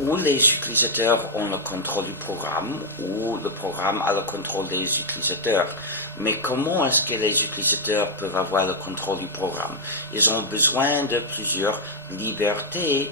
où les utilisateurs ont le contrôle du programme, ou le programme a le contrôle des utilisateurs. Mais comment est-ce que les utilisateurs peuvent avoir le contrôle du programme? Ils ont besoin de plusieurs libertés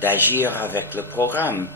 d'agir avec le programme,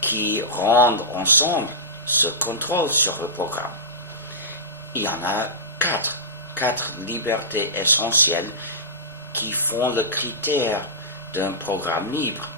qui rendent ensemble ce contrôle sur le programme. Il y en a quatre libertés essentielles qui font le critère d'un programme libre.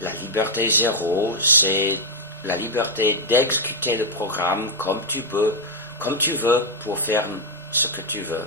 La liberté 0, c'est la liberté d'exécuter le programme comme tu veux pour faire ce que tu veux.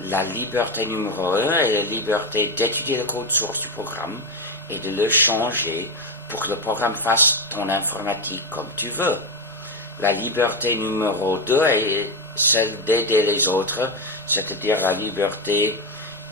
La liberté numéro 1 est la liberté d'étudier le code source du programme et de le changer pour que le programme fasse ton informatique comme tu veux. La liberté numéro 2 est celle d'aider les autres, c'est-à-dire la liberté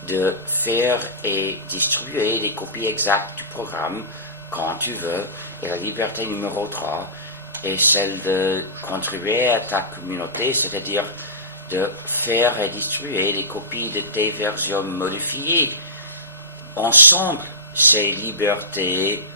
de faire et distribuer des copies exactes du programme quand tu veux. Et la liberté numéro 3 est celle de contribuer à ta communauté, c'est-à-dire de faire et distribuer des copies de tes versions modifiées. Ensemble, ces libertés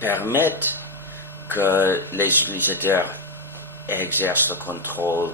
permettent que les utilisateurs exercent le contrôle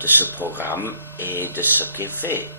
de ce programme et de ce qu'il fait.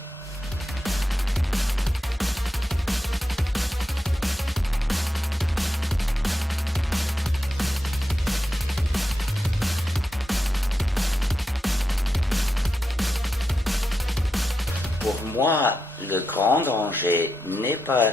Pour moi, le grand danger n'est pas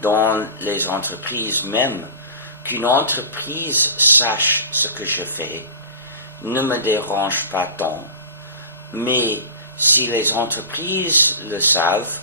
dans les entreprises même. Qu'une entreprise sache ce que je fais ne me dérange pas tant, mais si les entreprises le savent,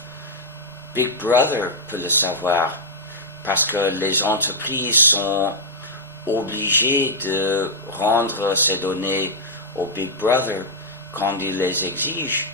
Big Brother peut le savoir, parce que les entreprises sont obligées de rendre ces données au Big Brother quand il les exige.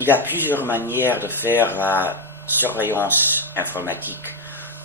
Il y a plusieurs manières de faire la surveillance informatique.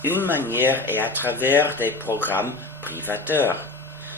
Une manière est à travers des programmes privateurs,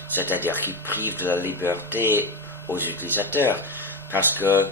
c'est-à-dire qui privent de la liberté aux utilisateurs, parce que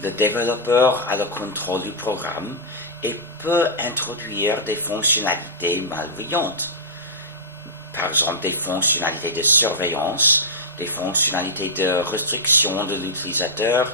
le développeur a le contrôle du programme et peut introduire des fonctionnalités malveillantes. Par exemple, des fonctionnalités de surveillance, des fonctionnalités de restriction de l'utilisateur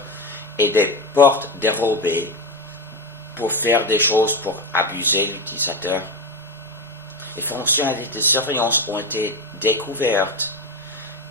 et des portes dérobées pour faire des choses pour abuser l'utilisateur. Les fonctionnalités de surveillance ont été découvertes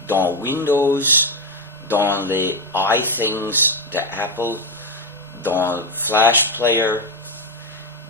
dans Windows, dans les iThings de Apple, dans Flash Player,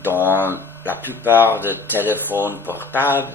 dans la plupart des téléphones portables.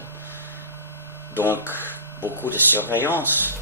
Donc, beaucoup de surveillance.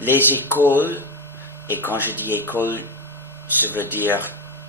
Les écoles, et quand je dis école, ça veut dire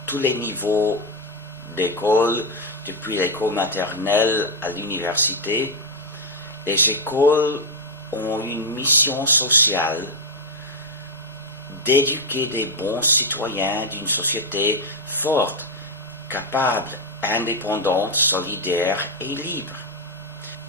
tous les niveaux d'école, depuis l'école maternelle à l'université, les écoles ont une mission sociale d'éduquer des bons citoyens d'une société forte, capable, indépendante, solidaire et libre.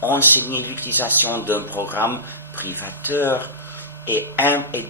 Enseigner l'utilisation d'un programme privateur et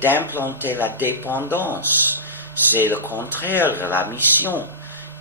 d'implanter la dépendance, c'est le contraire de la mission.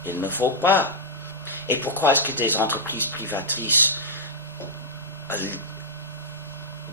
Il ne faut pas. Et pourquoi est-ce que des entreprises privatrices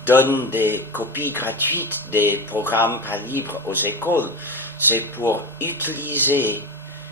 donnent des copies gratuites des programmes pas libres aux écoles? C'est pour utiliser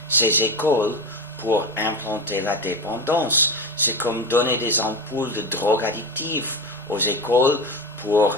ces écoles pour implanter la dépendance. C'est comme donner des ampoules de drogue addictive aux écoles pour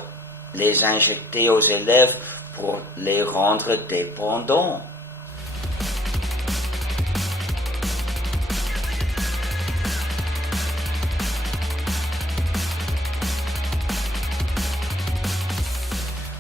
les injecter aux élèves pour les rendre dépendants.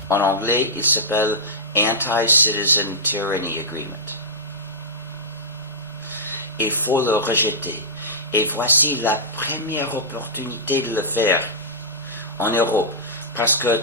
En anglais, il s'appelle Anti-Citizen Tyranny Agreement. Il faut le rejeter. Et voici la première opportunité de le faire en Europe, parce que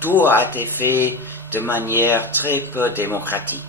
tout a été fait de manière très peu démocratique.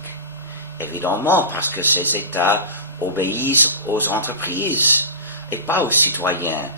Évidemment, parce que ces États obéissent aux entreprises et pas aux citoyens.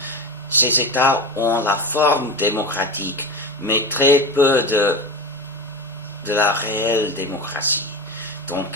Ces États ont la forme démocratique mais très peu de la réelle démocratie. Donc,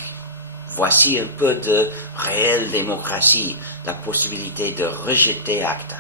voici un peu de réelle démocratie, la possibilité de rejeter ACTA.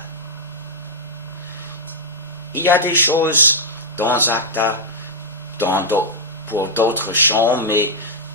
Il y a des choses dans ACTA, pour d'autres champs, mais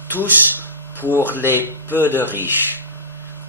tous pour les peu de riches,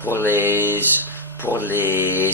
pour les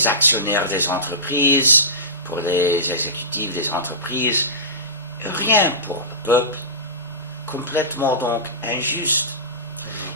actionnaires des entreprises, pour les exécutifs des entreprises, rien pour le peuple, complètement donc injuste.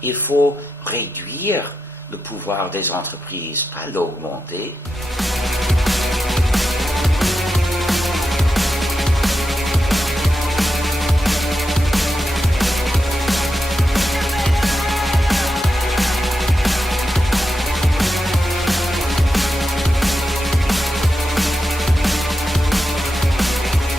Il faut réduire le pouvoir des entreprises, pas l'augmenter.